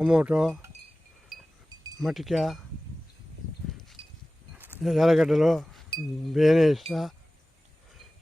Tomato, మటిక, ఎర్రగడ్డలు, బేనేస,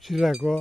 చిరాకు,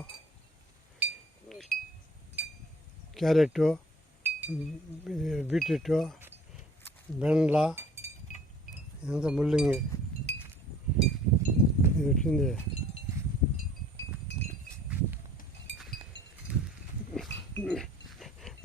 carrot, beetroot, బెండ్ల, ఇదంతా ముల్లంగి. ఇది వచ్చింది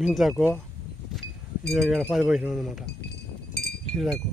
మెంతాకు, ఇది 10 పోసినాం అన్నమాట. చిరాకు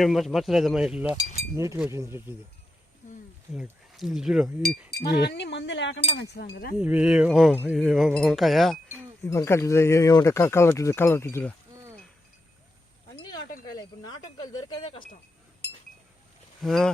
ఏం మచ్చలేదమ్మా, ఇట్లా నీట్గా వచ్చింది చెట్టు. ఇది చూడు, ఇవి వంకాయ, ఈ వంకాయలు చూద్దా ఏమంటే కలర్ చూద్దురా.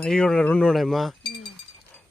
ఇవి కూడా 2 ఉన్నాయమ్మా,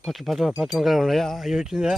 పచ్చ వంకాయలు ఉన్నాయి. అవి వచ్చిందా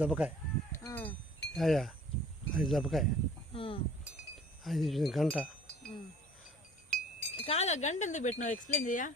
దెబ్బకాయ, అయ్యా అది దెబ్బకాయ, అది వచ్చింది గంట. గంట ఎందుకు పెట్టినావు, ఎక్స్ప్లెయిన్ చేయా.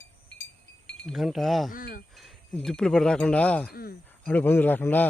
గంట దిప్పులు పడి రాకుండా, అడుగు పందులు రాకుండా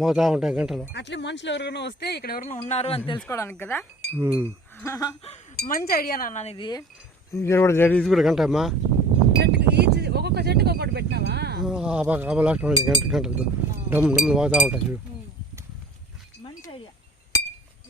మోతా ఉంటాయి గంటలు. అట్లే మనుషులు ఎవరైనా వస్తే ఇక్కడ ఎవరైనా ఉన్నారు అని తెలుసుకోవడానికి కదా. మంచి ఐడియా నాన్న ఇది. ఇది కూడా గంట అమ్మా. ఒక్కొక్క చెట్టుకి ఒకటి పెట్టినావా? లాస్ట్ గంటలతో డమ్ములు మోతా ఉంటాయి. మంచి ఐడియా.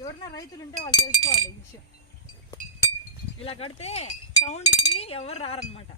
ఎవరైనా రైతులు ఉంటే వాళ్ళు తెలుసుకోవాలి ఈ విషయం. ఇలా కడితే సౌండ్కి ఎవరు రారనమాట.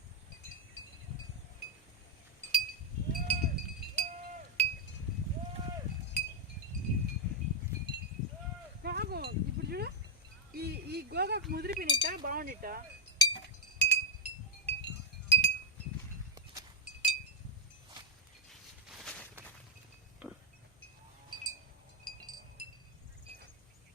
కాదు ఇప్పుడు చూడు, ఈ గోగాకు ముదిరిపోయినట్ట బాగుండిట్ట.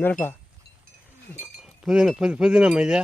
మిరప, పుదీనమ్మ. ఇది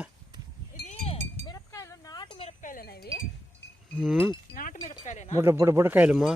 మిరపకాయలు, నాటు మిరపకాయలేనా ఇవి? నాటు మిరపకాయలేనా? బుట్టకాయలమ్మా,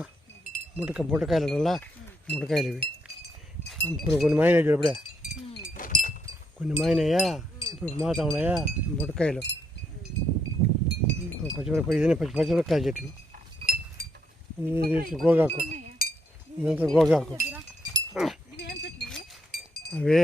బుట్టకాయలు అలా బుట్టకాయలు ఇవి. ఇప్పుడు కొన్ని మాయినాయి చూడు, ఇప్పుడే కొన్ని మాయినాయా, ఇప్పుడు మాతా ఉన్నాయా బుట్టకాయలు. పచ్చిమిరపకాయ చెట్లు, ఇది గోగాకు, ఇదంతా గోగాకు. అవి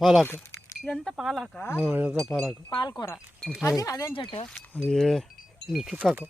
పాలాకు. ఇదంతా పాలాక? ఇదంతా పాలాకు, పాలకూర. అదేం చెట్టు? అది ఇది చుక్కాకు.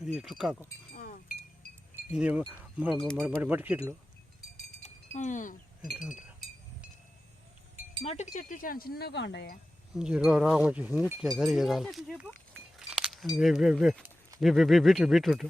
ఇది చుక్కాకు, ఇది మట్టి చెట్లు. మట్టుకు చెట్లు చాలా చిన్నగా ఉన్నాయా? రోగం వచ్చేసింది సరిగా. బీట్రూట్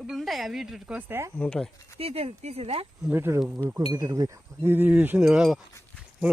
ఇప్పుడు ఉంటాయా? బీట్రూట్ కోస్తే ఉంటాయి, తీసేదా? బీట్రూట్ ఇది వేసింది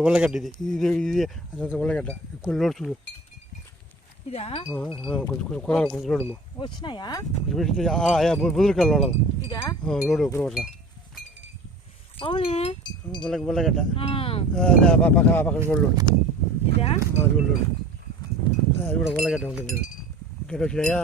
ఉల్లగడ్డ. ఇది అదంతా ఉల్లగడ్డ. కొన్ని లోడు చూడు, ఇదా కొంచెం లోడమ్మా. వచ్చినాయా? బుదురుకాయలు లోడాలి. ఇదా లోడు ఒక రోడ్ల. అవునే ఉల్లగడ్డ పక్క లోడు. ఇదా లోడు, అది కూడా ఉల్లగడ్డ ఉంటుంది. గడ్డ వచ్చినాయా?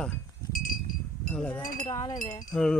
రాలేదే. చూడు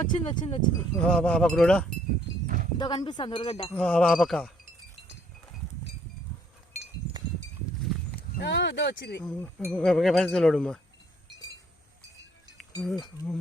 వచ్చింది. పక్క రోడా కనిపిస్తుంది ఉల్లగడ్డ. పక్క వచ్చింది. పెద్ద లోడమ్మా,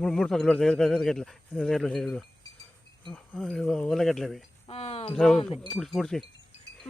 3 పక్కల లోడు పెద్ద గడ్డలు ఉల్లగడ్డలు అవి పూర్తి.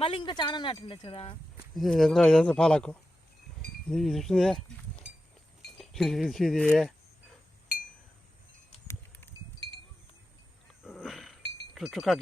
మళ్ళీ ఇంకా చాలా నాటుండే చూడా. ఇదంతా పాలాకు. ఇది వచ్చింది, ఇది చుక్కాకు.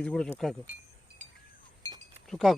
ఇది కూడా చుక్కాకు.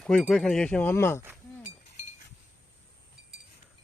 కోయికడ చేసాము అమ్మ.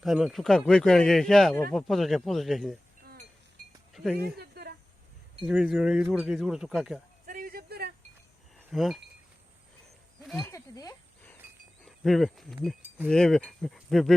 కాదు మరి చుక్క కొయ్యి చేసా పూత చేసింది చుక్క ఏం చెప్తారా? ఇది కూడా చుక్కాక సరే ఇవి చెప్తారా? ఆ? ఇదేం చెట్టు ఇది?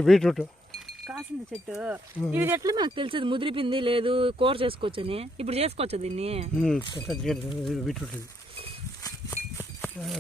బీట్రూట్ కాసింది చెట్టు. ఇది ఎట్లా మనకు తెలిసేది ముదిరిపింది లేదు కూర చేసుకోవచ్చని? ఇప్పుడు చేసుకోవచ్చా దీన్ని? బీట్రూట్ ఇది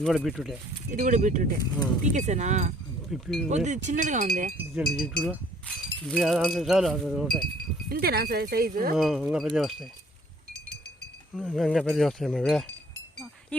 కూడా బీట్రూటే. ఇది కూడా బీట్రూటే. పీకేసానా? కొద్ది చిన్నదిగా ఉంది. చూడు ఇది అంత చాలు అంత ఉంటాయి. ఇంతేనా సైజు? ఇంకా పెద్దవి వస్తాయి, ఇంకా పెద్దవి వస్తాయి మరి.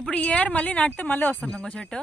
ఇప్పుడు ఏర్ మళ్ళీ నట్టు మళ్ళీ వస్తుంది ఇంకో చెట్టు.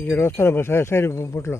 ఇక్కడ వస్తాను సైడ్ బుట్లో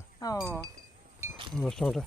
వస్తూ ఉంటాయి.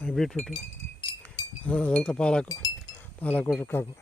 అది బీట్రూట్, అదంతా పాలకు చుక్కాకు.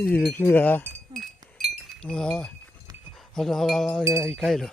ఇది వచ్చిందా ఈ కాయలు,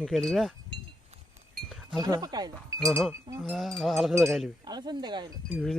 ఈ కాయలువే అలసంద కాయలు, ఇవి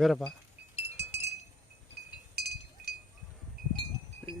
మిరప,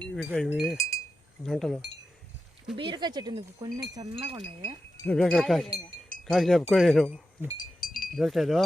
ఇవి గంటలు. బీరకాయ చెట్టు మీకు కొన్ని సన్నగా ఉన్నాయి. బీరకాయ కాసిన కోయాను, బీరకాయలు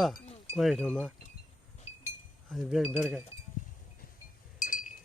కోయానమ్మా. అది బీరకాయ,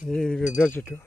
ఇది బీర చెట్టు.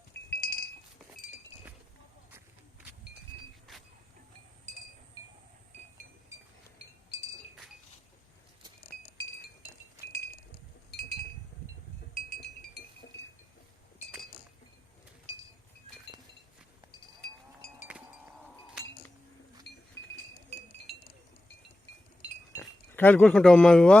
కాయలు కోసుకుంటావమ్మా నువ్వు?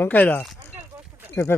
వంకాయలా? ఇక్కడ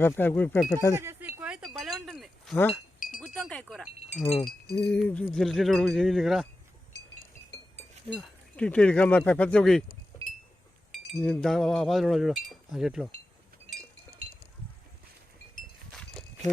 పెద్ద బాధలు చూడు ఆ చెట్లు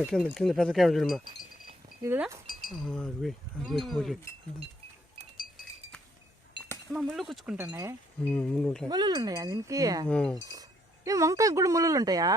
కింద పెద్ద కాయ చూడమ్మా. ముళ్ళు కుచ్చుకుంటున్నాయి. ముళ్ళు ఉన్నాయా దీనికి? వంకాయ కూడా ముళ్ళు ఉంటాయా?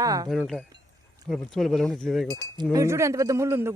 ఉంటాయి, తోలు బలం ఉంటుంది. చూడు ఎంత పెద్ద ముళ్ళు ఉందో.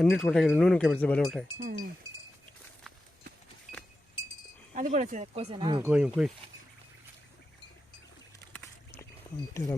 అన్నిటి ఉంటాయి, నూనె పెడితే బలం ఉంటాయి. అది కూడా కోసేనా? కోయి ఇట్లా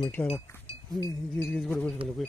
ఇది కూడా కోసుకుని పోయి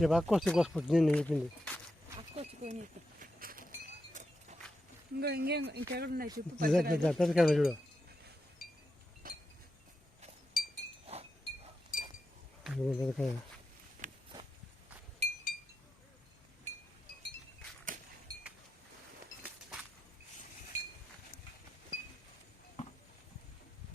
రేపు అక్క వస్తే కోసుకొచ్చి నేను చెప్పింది. ఇంకెక్కడ ఉన్నాయి చెప్పు. పెద్ద కాయ చూడు, పెద్ద కాయ.